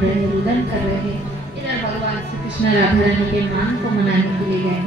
रहे, रुदन कर रहे। इधर भगवान श्री कृष्ण राधा रानी के मान को मनाने के लिए गए।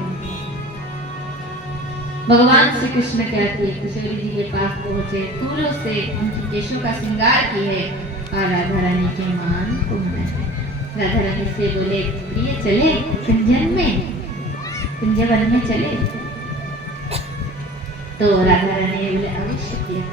भगवान श्री कृष्ण क्या किए, किशोरी जी के पास पहुंचे, फूलों से उनकी केशों का श्रृंगार किए और राधा रानी के मान को मनाए। राधा रानी से बोले, प्रिय चले कुंजन में, कुंजवन में चले। तो राधा रानी बोले अवश्य किया।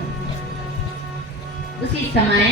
उसी समय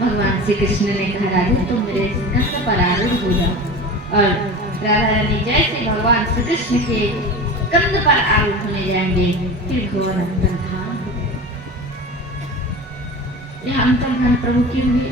भगवान श्री कृष्ण ने कहा, राधे तुम मेरे स्कंद पर आरूढ़ हो जाओ। और राधा रानी जैसे भगवान श्री कृष्ण के स्कंद पर आरूढ़ होने जाएंगे, फिर भगवान अंतर्धान हो गए। यह अंतर्धान प्रभु क्यों हुए?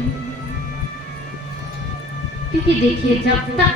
क्योंकि देखिए, जब तक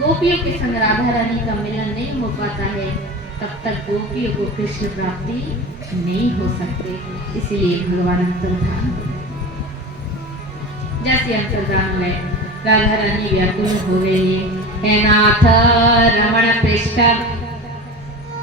गोपियों के संग राधा रानी का मिलन नहीं हो पाता है, तब तक गोपियों को कृष्ण प्राप्ति नहीं हो सकती। इसलिए भगवान अंतर्धान हो गए। जैसे अंतर्धान हुए, राधा रानी व्याकुल हो गई। हे नाथ रमण पृष्ठ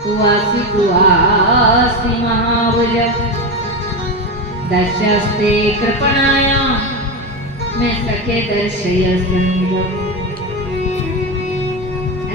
कुवासी कुवासी महाभुज दशस्ते कृपणाया मैं सखे दर्शय संग।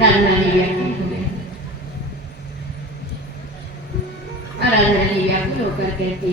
राधा रानी व्याकुल हो गई। राधा रानी व्याकुल होकर कहती,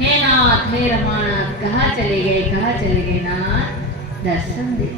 हे नाथ हे रमानाथ, कहाँ चले गए, कहाँ चले गए नाथ, दर्शन दे।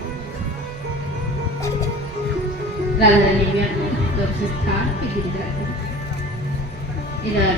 राधा रानी व्याकुल तो उस स्थान पे गिर जाती। इधर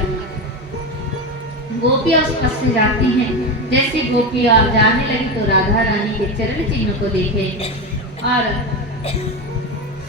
गोपियां उस पथ से जाती हैं। जैसे गोपियां जाने लगी तो राधा रानी के चरण चिन्ह को देखे और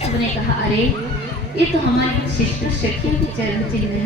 सबने कहा, अरे ये तो हमारी शिष्ट सखियों के चरण चिन्ह है।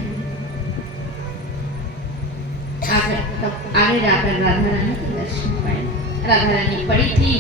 आगे जाकर राधा रानी के दर्शन पाए। राधा रानी पड़ी थी।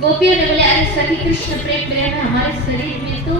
गोपियों ने बोले, अरे सखी कृष्ण प्रेम प्रेम है, हमारे शरीर में तो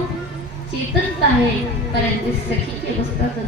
चेतनता है, परंतु सखी की अवस्था तो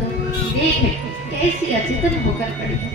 देख कैसी अचेतन होकर पड़ी है।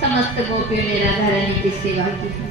समस्त गोपियों ने राधा रानी की सेवा की है,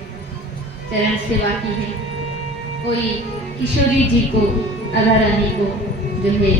चरण सेवा की है। कोई किशोरी जी को, राधा रानी को जो है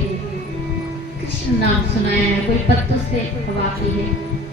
कृष्ण नाम सुनाया है, कोई पत्तों से हवा की है।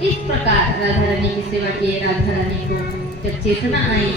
इस प्रकार राधा रानी की सेवा की। राधा रानी को जब चेतना आई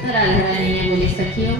तो राधा रानी ने बोले, सखियों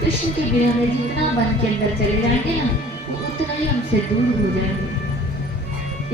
कृष्ण के बिना में जितना वन के अंदर चले जाएंगे ना, वो उतना ही हमसे दूर हो जाएंगे।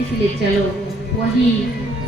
इसलिए चलो वही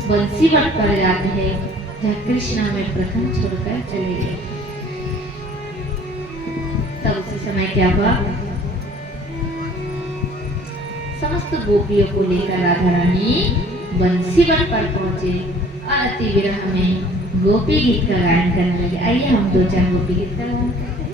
बंसीवन पर जाते हैं जहाँ कृष्ण हमें प्रथम छोड़कर चले गए। तब उसी समय क्या हुआ, समस्त गोपियों को लेकर राधा रानी बंसीवन पर पहुंचे और अति विरह में गोपी गीत का गायन करने लगे। आइए हम दो चार गोपी गीत का गायन करते हैं।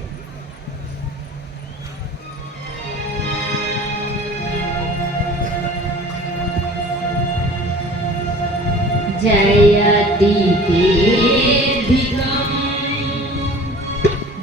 जयति देधिकं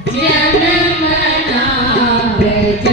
जनमना व्रज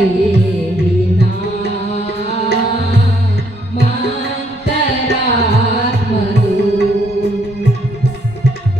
करेना मंतरात्मनु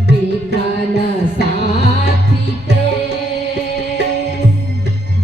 विखन साथी ते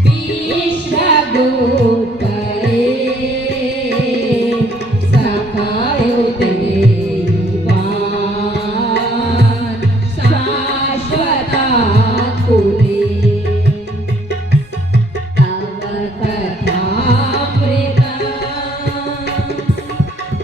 विश्वदूत करे सखायो देवान शाश्वता कुले तव कथामृता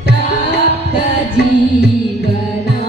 तप्त जीवना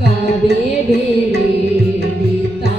कवे विदिता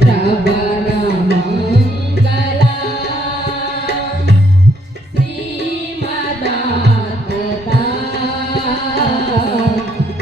श्रवण मंगला श्रीमदातता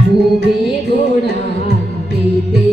भुवे गुणान्विते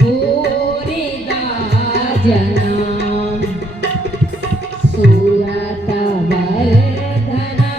भूरिदा जना सुरतवर्धना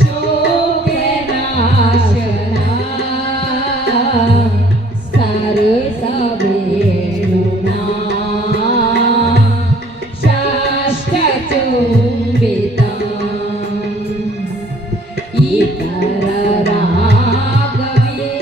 शोकनाशना सरसवेणुना शाश्वतचुम्बिता इतर रागवे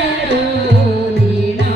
स्मरणोनिना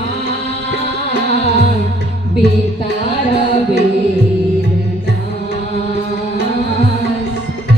बेतर वेदना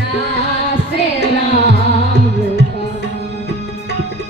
रासे रामृता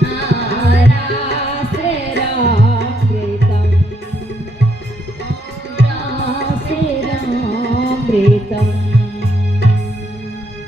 रासे रामृतम् रासे रामृतम्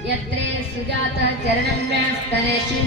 यत्रे सुजाता चरणं व्यास्तनेषु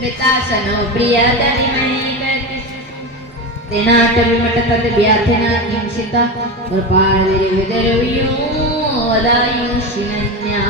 मृतासनो प्रियदरिमयी तेनाटविमटतद् व्याथिना किंसिता कृपादिर्विदर्व्यो वदायुषिनन्या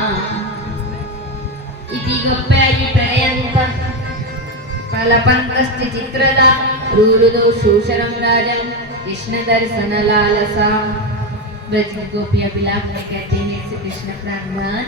इति गोप्यायि प्रणयन्त प्रलपन्तस्ति चित्रदा रुरुदौ शूषरं राजन् कृष्णदर्शनलालसा ब्रज की गोपियां विलाप में कहते हैं श्री कृष्ण प्राणनाथ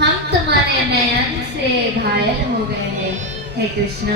हम तुम्हारे नयन से घायल हो गए हैं। हे कृष्ण,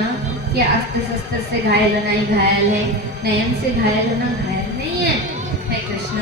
क्या अस्त्र शस्त्र से घायल होना ही घायल है, नयन से घायल होना घायल नहीं है। हे कृष्ण,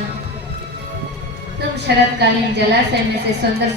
तुम शरतकालीन जलाशय में से सुंदर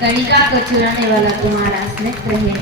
कणिका को चुराने वाला तुम्हारा नेत्र है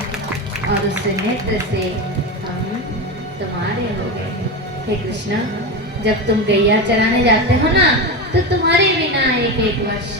और उस नेत्र से हम तुम्हारे हो गए। हे कृष्ण, जब तुम गैया चराने जाते हो ना, तो तुम्हारे बिना एक एक वर्ष,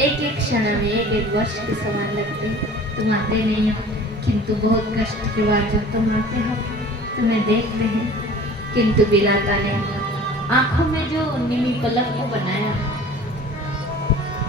एक एक क्षण में एक एक वर्ष के समान लगते। तुम आते नहीं हो, किंतु बहुत कष्ट के बाद जब तुम आते हो तुम्हें देखते हैं, किंतु बिलाता नहीं। आंखों में जो निमी पलक को बनाया,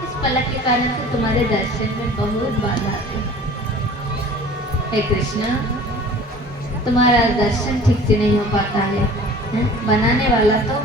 इस पलक के कारण तो तुम्हारे दर्शन में बहुत बाधा आती है। हे कृष्ण, तुम्हारा दर्शन ठीक से नहीं हो पाता है। बनाने वाला तो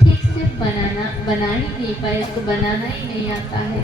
ठीक से बना ही नहीं पाए, इसको बनाना ही नहीं आता है।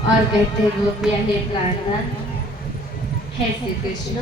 और कहते हैं गोपिया, हे प्राणनाथ, हे श्री कृष्ण,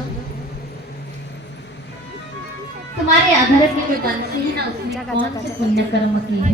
तुम्हारे अधर की जो बंसी है ना, उसने कौन से पुण्य कर्म की है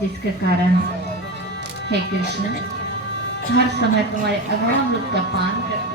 जिसके कारण हे कृष्ण हर समय तुम्हारे अधरामृत का पान करते।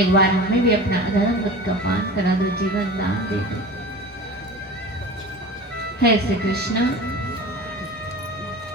एक बार हमें भी अपना अधरामृत का पान करा दो, जीवन दान दे दो। हे श्री कृष्ण,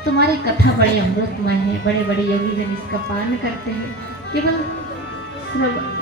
तुम्हारी कथा बड़ी अमृतमय है, बड़े बड़े योगी जन इसका पान करते हैं।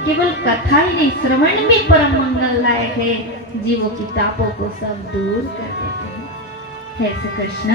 केवल कथा ही नहीं, श्रवण भी परम मंगलदायक है, जीवों की तापों को सब दूर कर देते हैं। हे श्री कृष्ण,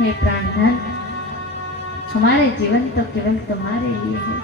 हे प्राणधन, हमारे जीवन तो केवल तुम्हारे लिए है।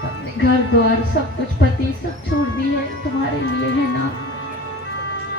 तुमने घर द्वार सब कुछ पति सब छोड़ दी है, तुम्हारे लिए है ना।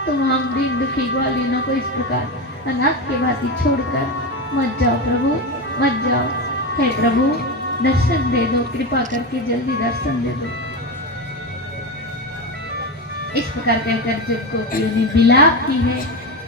तुम हम दीन दुखी ग्वालिनों को इस प्रकार अनाथ के भांति छोड़कर मत जाओ प्रभु, मत जाओ। हे प्रभु, दर्शन दे दो, कृपा करके जल्दी दर्शन दे दो। इस प्रकार कहकर जब गोपियों ने विलाप की है,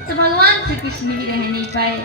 तो भगवान श्री कृष्ण भी रह नहीं पाए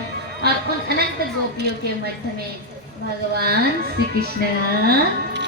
और उन अनंत गोपियों के मध्य में भगवान श्री कृष्ण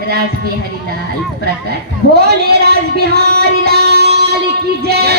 राज बिहारी लाल प्रकट। बोले राज बिहारी लाल की जय।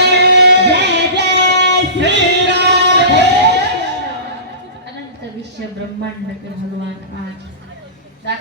जय जय अनंत विश्व ब्रह्मांड के भगवान आज